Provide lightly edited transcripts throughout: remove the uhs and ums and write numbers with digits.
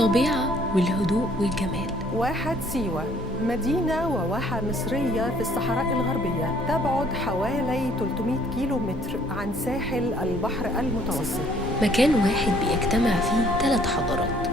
الطبيعة والهدوء والجمال. واحة سيوة مدينة وواحة مصرية في الصحراء الغربية، تبعد حوالي 300 كيلومتر عن ساحل البحر المتوسط. مكان واحد بيجتمع فيه 3 حضارات،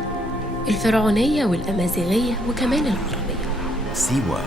الفرعونية والأمازيغية وكمان العربية. Siwa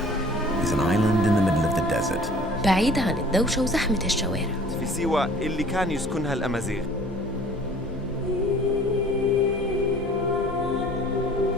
is an island in the middle of the desert. بعيدة عن الدوشة وزحمة الشوارع. في سيوة اللي كان يسكنها الأمازيغ.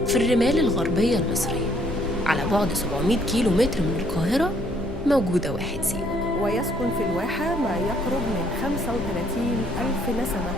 في الرمال الغربية المصرية على بعد 700 كيلو متر من القاهرة موجودة واحة سيوة، ويسكن في الواحة ما يقرب من 35,000 نسمة.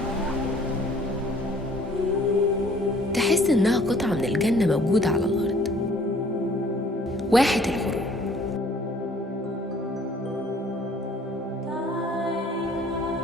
تحس إنها قطعة من الجنة موجودة على الأرض. واحة الغروب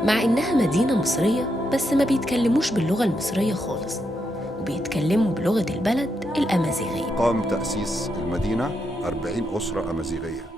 مع إنها مدينة مصرية بس ما بيتكلموش باللغة المصرية خالص، وبيتكلموا بلغة البلد الأمازيغية. قام تأسيس المدينة 40 أسرة أمازيغية.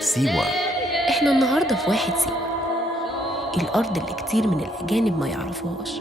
Siwa. إحنا النهاردة في واحة سيوة، الأرض اللي كتير من الأجانب ما يعرفوهاش،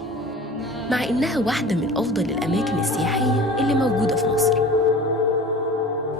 مع إنها واحدة من أفضل الأماكن السياحية اللي موجودة في مصر.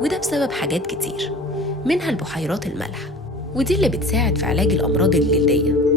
وده بسبب حاجات كتير، منها البحيرات المالحة، ودي اللي بتساعد في علاج الأمراض الجلدية.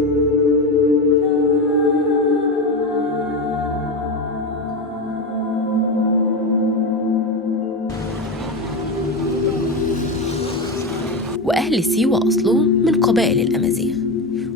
وأهل سيوة أصلهم من قبائل الأمازيغ،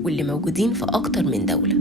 واللي موجودين في أكتر من دولة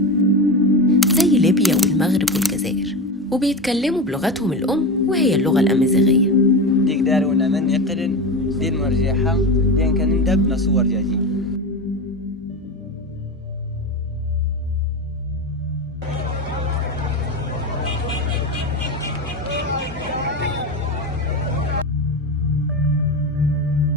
زي ليبيا والمغرب والجزائر، وبيتكلموا بلغتهم الأم وهي اللغة الأمازيغية. تقدرون من يقرن دين مرجحة لين كان ندب نصور جاجي.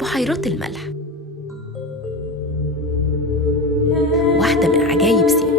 بحيرات الملح واحدة من عجائب سيوة.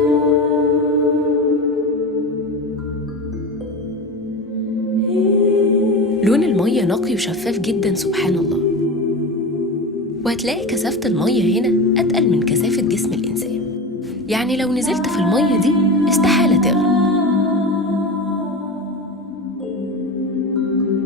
لون المية نقي وشفاف جدا سبحان الله، وهتلاقي كثافة المية هنا أتقل من كثافة جسم الإنسان، يعني لو نزلت في المية دي استحالة تغرق.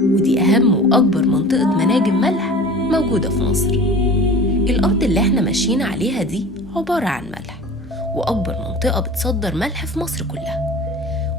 ودي أهم وأكبر منطقة مناجم ملح موجودة في مصر. الأرض اللي احنا ماشيين عليها دي عبارة عن ملح، وأكبر منطقة بتصدر ملح في مصر كلها.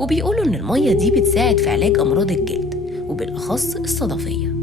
وبيقولوا إن المية دي بتساعد في علاج أمراض الجلد، وبالأخص الصدفية،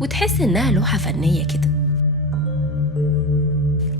وتحس إنها لوحة فنية كده.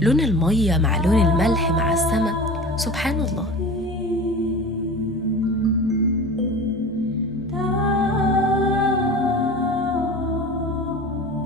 لون المية مع لون الملح مع السماء سبحان الله.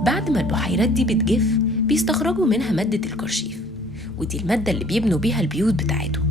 بعد ما البحيرات دي بتجف بيستخرجوا منها مادة الكرشيف، ودي المادة اللي بيبنوا بيها البيوت بتاعتهم.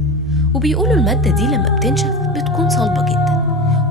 وبيقولوا المادة دي لما بتنشف بتكون صلبة جدا،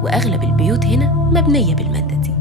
وأغلب البيوت هنا مبنية بالمادة دي.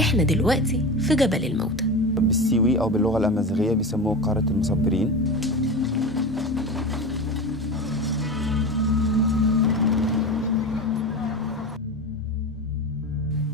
احنا دلوقتي في جبل الموتى. بالسيوي أو باللغة الأمازيغية بيسموه قارة المصبرين.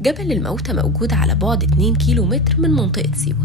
جبل الموتى موجود على بعد 2 كيلو متر من منطقة سيوة،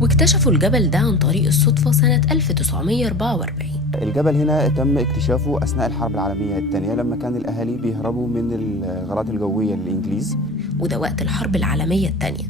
واكتشفوا الجبل ده عن طريق الصدفة سنة 1944. الجبل هنا تم اكتشافه أثناء الحرب العالمية الثانية، لما كان الأهالي بيهربوا من الغارات الجوية للإنجليز. وده وقت الحرب العالمية الثانية.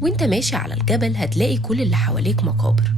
وانت ماشي على الجبل هتلاقي كل اللي حواليك مقابر،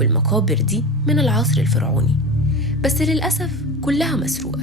والمقابر دي من العصر الفرعوني، بس للأسف كلها مسروقة،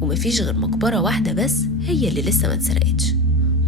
ومفيش غير مقبرة واحدة بس هي اللي لسه ما اتسرقتش،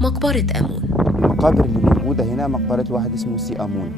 مقبرة آمون. المقابر اللي موجودة هنا مقبرة واحد اسمه سي آمون.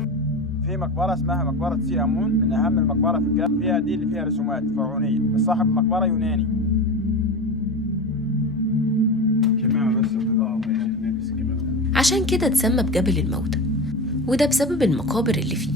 في مقبرة اسمها مقبرة سي آمون، من أهم المقبرة في الجبل، فيها دي اللي فيها رسومات فرعونية، صاحب المقبرة يوناني. عشان كده اتسمى بجبل الموتى، وده بسبب المقابر اللي فيه.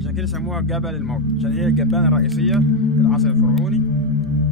عشان كده سموها جبل الموت، عشان هي الجبانة الرئيسية للعصر الفرعوني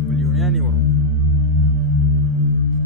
واليوناني والرومي.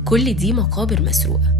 كل دي مقابر مسروقة.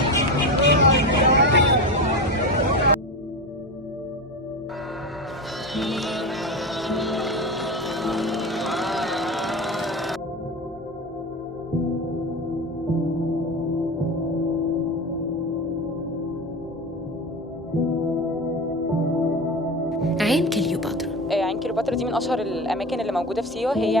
عين كليوباترا. عين كليوباترا دي من أشهر الأماكن اللي موجودة في سيوة، هي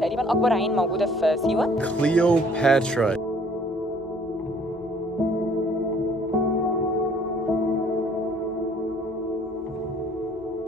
تقريبا أكبر عين موجودة في سيوة. كليوباترا.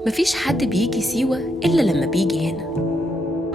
مفيش حد بيجي سيوة إلا لما بيجي هنا.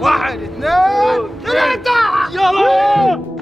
1 2 3 يلا.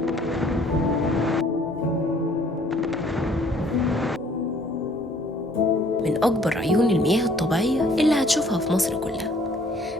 من أكبر عيون المياه الطبيعية اللي هتشوفها في مصر كلها.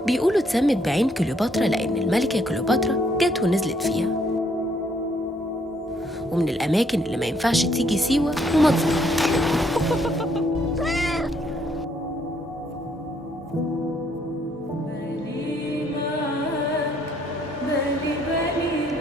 بيقولوا اتسمت بعين كليوباترا لأن الملكة كليوباترا جت ونزلت فيها. ومن الأماكن اللي ما ينفعش تيجي سيوة وما تزورهاش.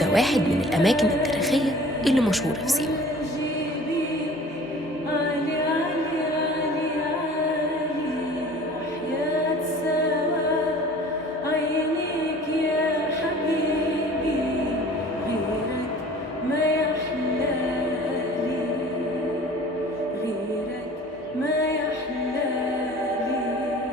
ده واحد من الأماكن التاريخية اللي مشهورة في سيوة.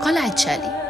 قلعة شالي.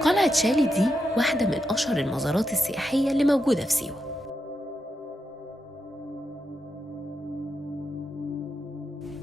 قلعة شالي دي واحدة من أشهر المزارات السياحية اللي موجودة في سيوة.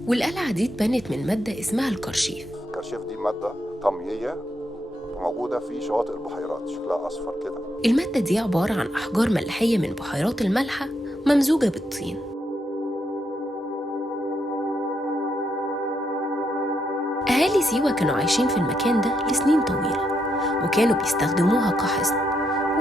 والقلعة دي اتبنت من مادة اسمها الكرشيف. الكرشيف دي مادة طمية موجودة في شواطئ البحيرات، شكلها أصفر كده. المادة دي عبارة عن أحجار ملحية من بحيرات الملحة ممزوجة بالطين. أهالي سيوة كانوا عايشين في المكان ده لسنين طويلة، وكانوا بيستخدموها كحصن،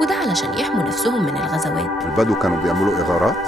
وده علشان يحموا نفسهم من الغزوات. البدو كانوا بيعملوا إغارات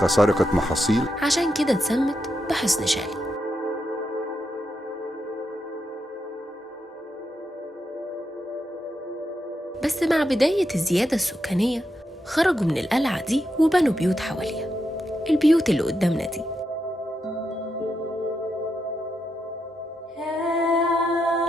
كسرقة محاصيل، عشان كده اتسمت بحصن شالي. بس مع بداية الزيادة السكانية خرجوا من القلعة دي وبنوا بيوت حواليها، البيوت اللي قدامنا دي.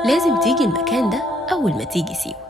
لازم تيجي المكان ده أول ما تيجي سيوة،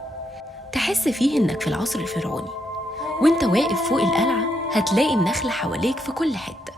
تحس فيه إنك في العصر الفرعوني، وإنت واقف فوق القلعة هتلاقي النخل حواليك في كل حتة.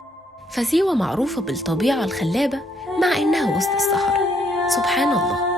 فسيوة معروفة بالطبيعة الخلابة مع إنها وسط الصحراء. سبحان الله.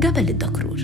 جبل الدكرور.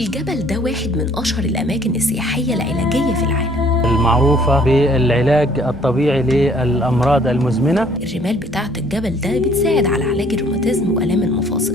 الجبل ده واحد من أشهر الأماكن السياحية العلاجية في العالم، المعروفة بالعلاج الطبيعي للأمراض المزمنة. الرمال بتاعة الجبل ده بتساعد على علاج الروماتيزم وآلام المفاصل.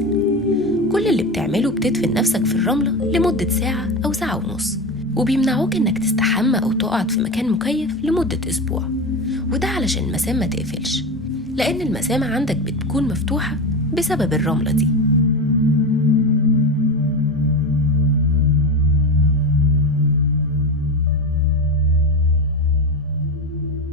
كل اللي بتعمله بتدفن نفسك في الرملة لمدة ساعة أو ساعة ونص، وبيمنعوك إنك تستحمى أو تقعد في مكان مكيف لمدة أسبوع، وده علشان المسام ما تقفلش، لأن المسام عندك بتكون مفتوحة بسبب الرملة دي.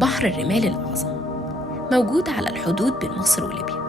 بحر الرمال الأعظم موجود على الحدود بين مصر وليبيا،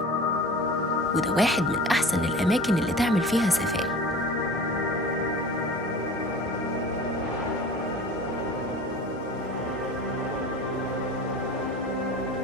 وده واحد من أحسن الأماكن اللي تعمل فيها سفاري.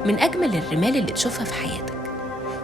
من أجمل الرمال اللي تشوفها في حياتك،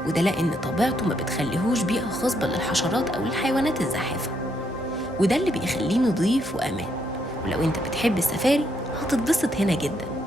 وده لأن طبيعته ما بتخليهوش بيئة خصبة للحشرات أو الحيوانات الزاحفة، وده اللي بيخليه نظيف وأمان. ولو أنت بتحب السفاري هتتبسط هنا جداً.